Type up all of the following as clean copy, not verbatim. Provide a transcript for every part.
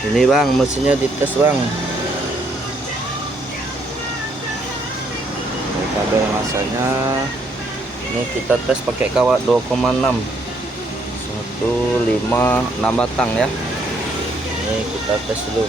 Ini bang, mesinnya dites bang. Ini kabel masanya. Ini kita tes pakai kawat 2,6. 156 batang ya. Ini kita tes dulu.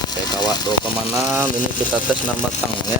Pakai kawat 2,6. Ini kita tes 6 batang ya.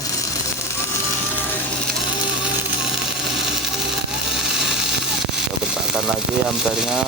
Kita letakkan lagi ampernya.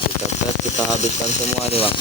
Kita tes, kita habiskan semua nih bang.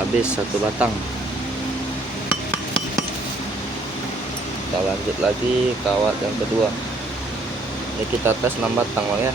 Habis 1 batang. Kita lanjut lagi kawat yang kedua. Ini kita tes 6 batang bang ya.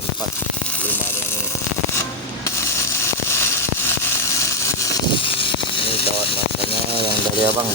4, 5 ini. Ini kawat masanya yang dari abang.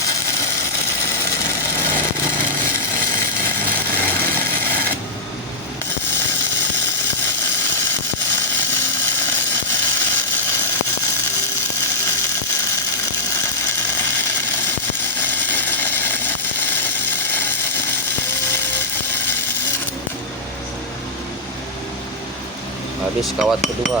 Habis kawat kedua.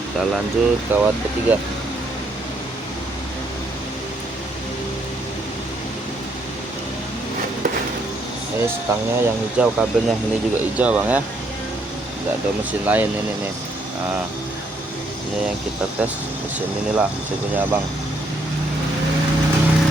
Kita lanjut kawat ketiga. Ini stangnya yang hijau, kabelnya ini juga hijau bang ya. Tidak ada mesin lain ini nih. Nah, ini yang kita tes mesin inilah, mesin punya abang.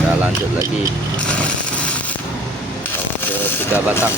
Kita lanjut lagi kawat ke 3 batang.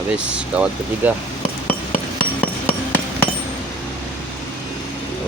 Habis kawat ketiga.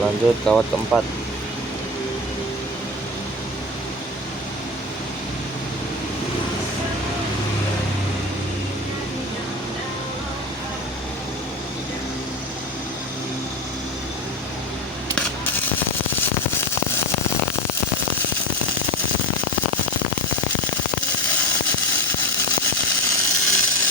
Lanjut kawat keempat.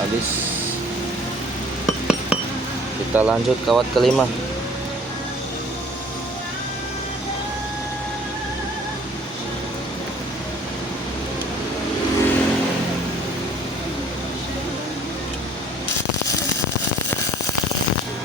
Habis. Kita lanjut kawat kelima.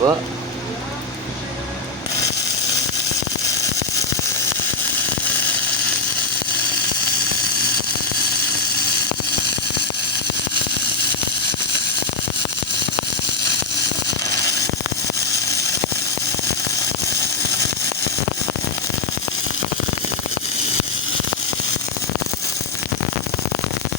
Wah.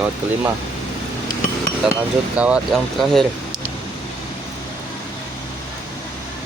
kawat kelima. Kita lanjut kawat yang terakhir.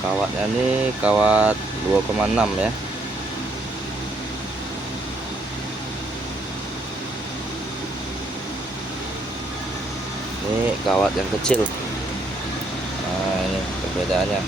Kawatnya ini kawat 2,6 ya. Ini kawat yang kecil. Nah, ini perbedaannya.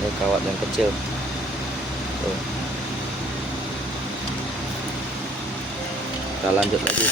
Ini kawat yang kecil. Tuh. Kita lanjut lagi.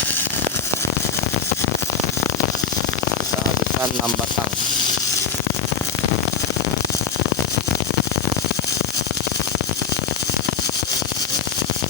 Kita habiskan 6 batang.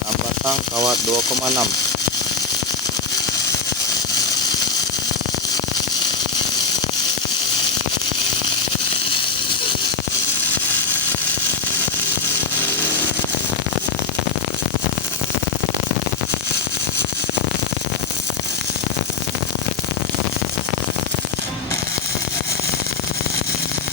6 batang kawat 2,6.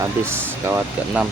Habis kawat ke-6.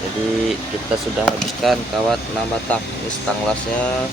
Jadi kita sudah habiskan kawat 6 batang. Ini stang lasnya.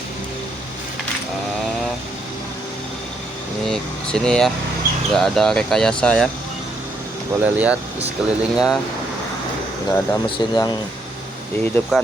Ini sini ya, nggak ada rekayasa ya. Boleh lihat di sekelilingnya nggak ada mesin yang dihidupkan.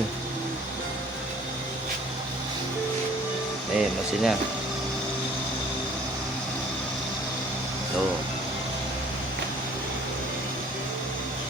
Nih mesinnya tuh.